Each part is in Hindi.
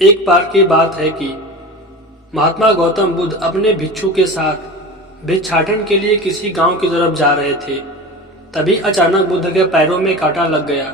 एक बार की बात है कि महात्मा गौतम बुद्ध अपने भिक्षु के साथ भिक्षाटन के लिए किसी गांव की तरफ जा रहे थे। तभी अचानक बुद्ध के पैरों में कांटा लग गया।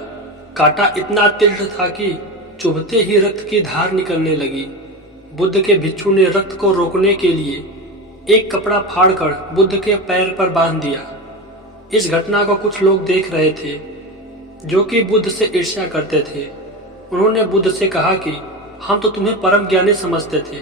कांटा इतना तीव्र था कि चुभते ही रक्त की धार निकलने लगी। बुद्ध के भिक्षु ने रक्त को रोकने के लिए एक कपड़ा फाड़कर बुद्ध के पैर पर बांध दिया। इस घटना को कुछ लोग देख रहे थे जो कि बुद्ध से ईर्ष्या करते थे। उन्होंने बुद्ध से कहा कि हम तो तुम्हें परम ज्ञानी समझते थे,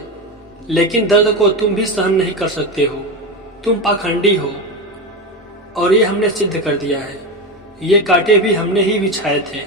लेकिन दर्द को तुम भी सहन नहीं कर सकते हो। तुम पाखंडी हो और ये हमने सिद्ध कर दिया है। ये कांटे भी हमने ही बिछाए थे।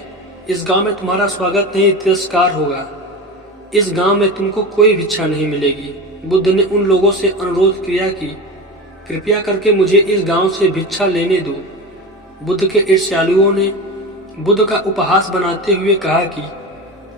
इस गांव में तुम्हारा स्वागत नहीं, तिरस्कार होगा। इस गांव में तुमको कोई भिक्षा नहीं मिलेगी। बुद्ध ने उन लोगों से अनुरोध किया कि कृपया करके मुझे इस गांव से भिक्षा लेने दो। बुद्ध के ईर्ष्यालुओं ने बुद्ध का उपहास बनाते हुए कहा कि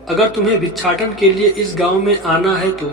अगर तुम्हें भिक्षाटन के लिए इस गांव में आना है तो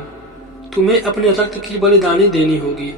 तुम्हें अपने रक्त की बलिदानी देनी होगी।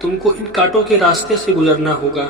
तुमको इन कांटों के रास्ते से गुजरना होगा।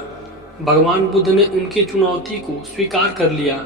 भगवान बुद्ध ने उनकी चुनौती को स्वीकार कर लिया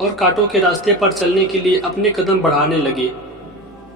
और कांटों के रास्ते पर चलने के लिए अपने कदम बढ़ाने लगे।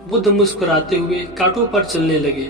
बुद्ध मुस्कुराते हुए कांटों पर चलने लगे।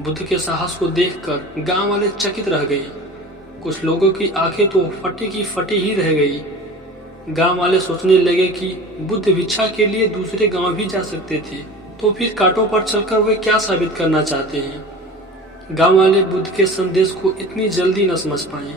बुद्ध के साहस को देखकर गांव वाले चकित रह गए। कुछ लोगों की आंखें तो फटी की फटी ही रह गई। गांव वाले सोचने लगे कि बुद्ध भिक्षा के लिए दूसरे गांव भी जा सकते थे, तो फिर कांटों पर चलकर वे क्या साबित करना चाहते हैं। गांव वाले बुद्ध के संदेश को इतनी जल्दी न समझ पाए।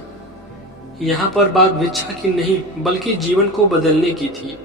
यहाँ पर बात भिक्षा की नहीं बल्कि जीवन को बदलने की थी।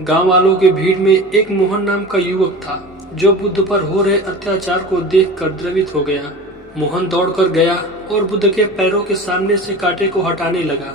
गांव वालों के भीड़ में एक मोहन नाम का युवक था जो बुद्ध पर हो रहे अत्याचार को देखकर द्रवित हो गया। मोहन दौड़कर गया और बुद्ध के पैरों के सामने से कांटे को हटाने लगा।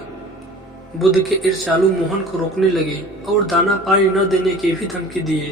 बुद्ध के ईर्ष्यालु मोहन को रोकने लगे और दाना पानी न देने की भी धमकी दिए।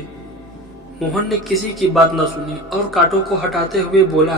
मोहन ने किसी की बात न सुनी और कांटों को हटाते हुए बोला,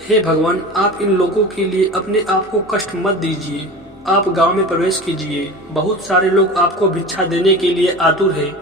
हे भगवान, आप इन लोगों के लिए अपने आप को कष्ट मत दीजिए। आप गांव में प्रवेश कीजिए। बहुत सारे लोग आपको भिक्षा देने के लिए आतुर हैं।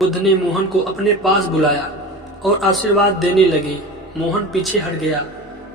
बुद्ध ने मोहन को अपने पास बुलाया और आशीर्वाद देने लगे। मोहन पीछे हट गया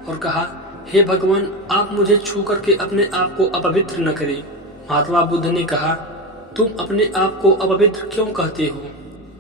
और कहा, हे भगवान, आप मुझे छू करके अपने आप को अपवित्र न करें। महात्मा बुद्ध ने कहा, तुम अपने आप को अपवित्र क्यों कहते हो?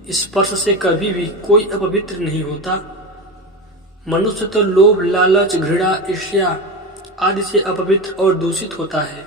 स्पर्श से कभी भी कोई अपवित्र नहीं होता। मनुष्य तो लोभ, लालच, घृणा, ईर्ष्या आदि से अपवित्र और दूषित होता है।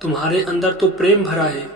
तुम्हारे अंदर तो प्रेम भरा है।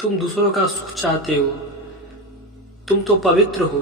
तुम दूसरों का सुख चाहते हो। तुम तो पवित्र हो।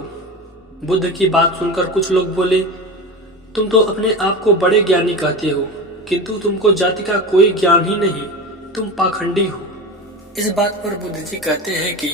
बुद्ध की बात सुनकर कुछ लोग बोले, तुम तो अपने आप को बड़े ज्ञानी कहते हो, किंतु तुमको जाति का कोई ज्ञान ही नहीं। तुम पाखंडी हो। इस बात पर बुद्ध जी कहते हैं कि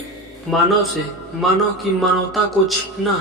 मानव से मानव की मानवता को छीनना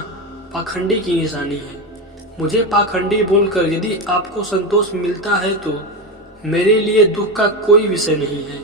पाखंडी की निशानी है। मुझे पाखंडी बोलकर यदि आपको संतोष मिलता है तो मेरे लिए दुख का कोई विषय नहीं है।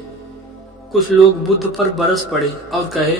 कुछ लोग बुद्ध पर बरस पड़े और कहे,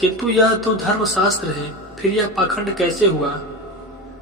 किंतु यह तो धर्मशास्त्र है, फिर यह पाखंड कैसे हुआ?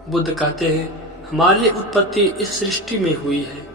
बुद्ध कहते हैं, हमारी उत्पत्ति इस सृष्टि में हुई है।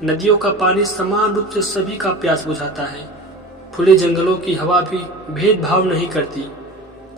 नदियों का पानी समान रूप से सभी का प्यास बुझाता है। खुले जंगलों की हवा भी भेदभाव नहीं करती।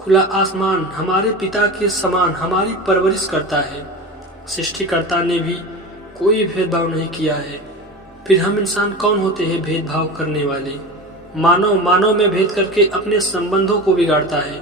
खुला आसमान हमारे पिता के समान हमारी परवरिश करता है। सृष्टिकर्ता ने भी कोई भेदभाव नहीं किया है। फिर हम इंसान कौन होते हैं भेदभाव करने वाले? मानव मानव में भेद करके अपने संबंधों को बिगाड़ता है।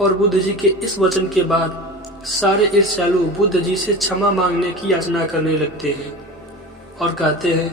और बुद्ध जी के इस वचन के बाद सारे ईर्ष्यालु बुद्ध जी से क्षमा मांगने की याचना करने लगते हैं और कहते हैं,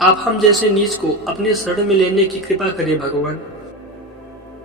आप हम जैसे नीच को अपने शरण में लेने की कृपा करिए भगवान।